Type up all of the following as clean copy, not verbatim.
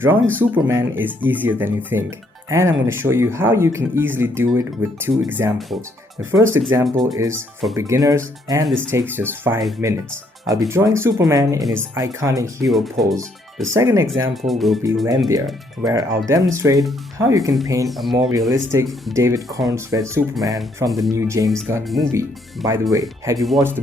Drawing Superman is easier than you think, and I'm going to show you how you can easily do it with two examples. The first example is for beginners, and this takes just 5 minutes. I'll be drawing Superman in his iconic hero pose. The second example will be lengthier, where I'll demonstrate how you can paint a more realistic David Corenswet Superman from the new James Gunn movie. By the way, have you watched the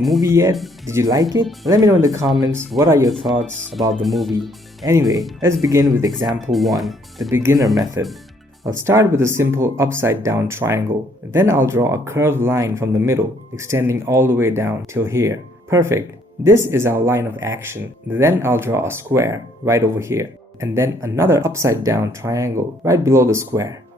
movie yet? Did you like it? Let me know in the comments what are your thoughts about the movie. Anyway, let's begin with example 1, the beginner method. I'll start with a simple upside down triangle. Then I'll draw a curved line from the middle, extending all the way down till here. Perfect. This is our line of action. Then I'll draw a square right over here, and then another upside down triangle right below the square.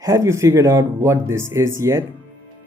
Have you figured out what this is yet?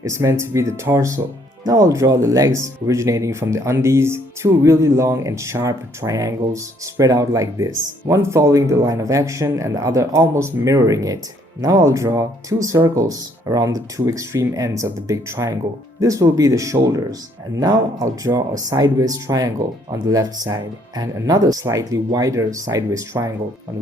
It's meant to be the torso. Now I'll draw the legs originating from the undies, two really long and sharp triangles spread out like this, one following the line of action and the other almost mirroring it. Now I'll draw two circles around the two extreme ends of the big triangle. This will be the shoulders. And now I'll draw a sideways triangle on the left side and another slightly wider sideways triangle on the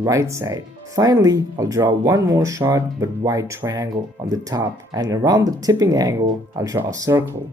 right side. Finally, I'll draw one more short but wide triangle on the top, and around the tipping angle I'll draw a circle.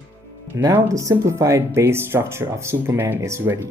Now the simplified base structure of Superman is ready.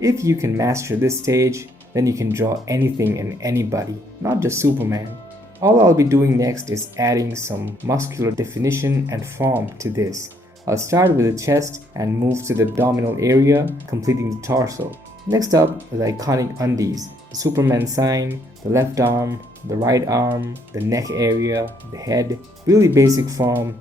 If you can master this stage, then you can draw anything and anybody, not just Superman. All I'll be doing next is adding some muscular definition and form to this. I'll start with the chest and move to the abdominal area, completing the torso. Next up, the iconic undies, the Superman sign, the left arm, the right arm, the neck area, the head. Really basic form,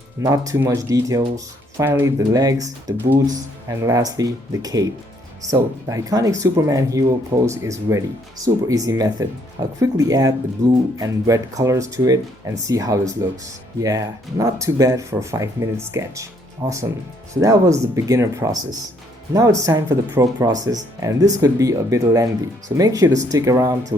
not too much details. Finally, the legs, the boots, and lastly, the cape. So, the iconic Superman hero pose is ready. Super easy method. I'll quickly add the blue and red colors to it and see how this looks. Yeah, not too bad for a 5-minute sketch. Awesome. So that was the beginner process. Now it's time for the pro process, and this could be a bit lengthy. So make sure to stick around till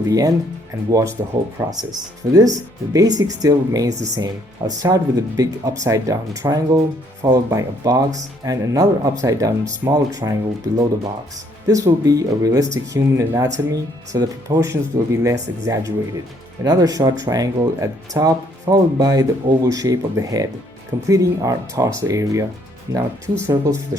the end and watch the whole process. For this, the basic still remains the same. I'll start with a big upside down triangle, followed by a box and another upside down smaller triangle below the box. This will be a realistic human anatomy, so the proportions will be less exaggerated. Another short triangle at the top, followed by the oval shape of the head, completing our torso area. Now two circles for the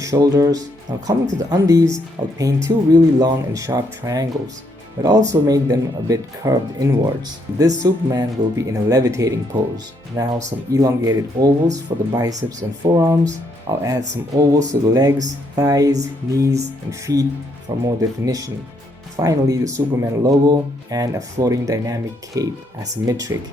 shoulders. Now coming to the undies, I'll paint two really long and sharp triangles, but also make them a bit curved inwards. This Superman will be in a levitating pose. Now some elongated ovals for the biceps and forearms. I'll add some ovals to the legs, thighs, knees, and feet for more definition. Finally, the Superman logo and a floating dynamic cape, asymmetric.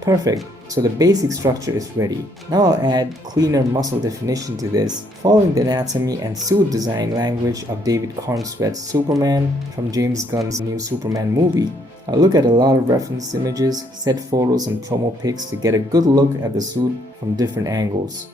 Perfect. So the basic structure is ready. Now I'll add cleaner muscle definition to this, following the anatomy and suit design language of David Corenswet's Superman from James Gunn's new Superman movie. I'll look at a lot of reference images, set photos and promo pics to get a good look at the suit from different angles.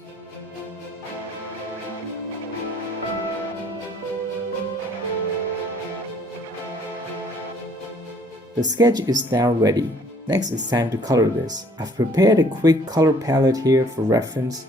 The sketch is now ready. Next, it's time to color this. I've prepared a quick color palette here for reference.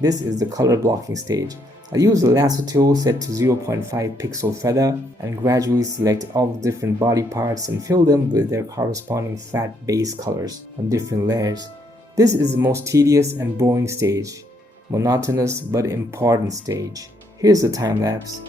This is the color blocking stage. I'll use a lasso tool set to 0.5 pixel feather and gradually select all the different body parts and fill them with their corresponding flat base colors on different layers. This is the most tedious and boring stage. Monotonous but important stage. Here's the time lapse.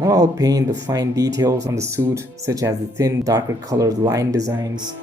Now I'll paint the fine details on the suit, such as the thin, darker colored line designs.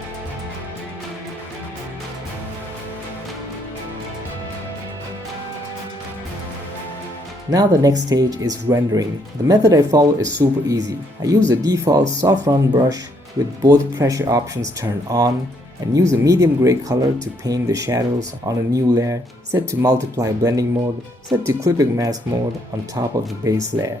Now the next stage is rendering. The method I follow is super easy. I use a default soft round brush with both pressure options turned on and use a medium gray color to paint the shadows on a new layer, set to multiply blending mode, set to clipping mask mode on top of the base layer.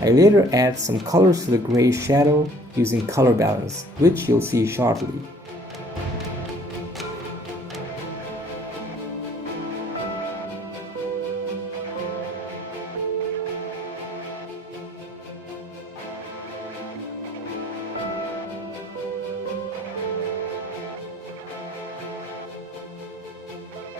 I later add some colors to the gray shadow using color balance, which you'll see shortly.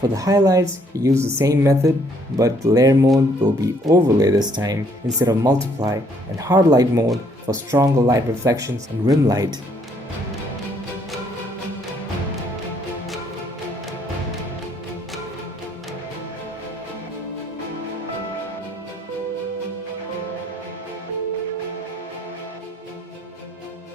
For the highlights, you use the same method, but the layer mode will be overlay this time instead of multiply, and hard light mode for stronger light reflections and rim light.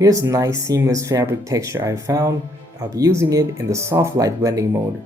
Here's a nice seamless fabric texture I found. I'll be using it in the soft light blending mode.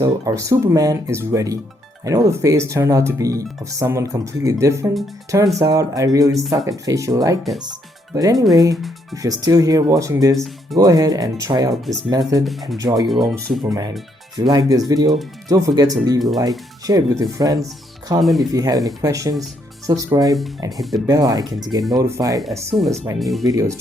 So our Superman is ready. I know the face turned out to be of someone completely different. Turns out I really suck at facial likeness. But anyway, if you're still here watching this, go ahead and try out this method and draw your own Superman. If you like this video, don't forget to leave a like, share it with your friends, comment if you have any questions, subscribe and hit the bell icon to get notified as soon as my new videos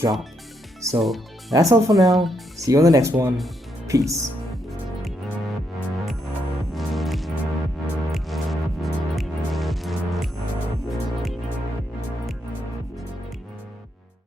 drop. So that's all for now. See you on the next one. Peace.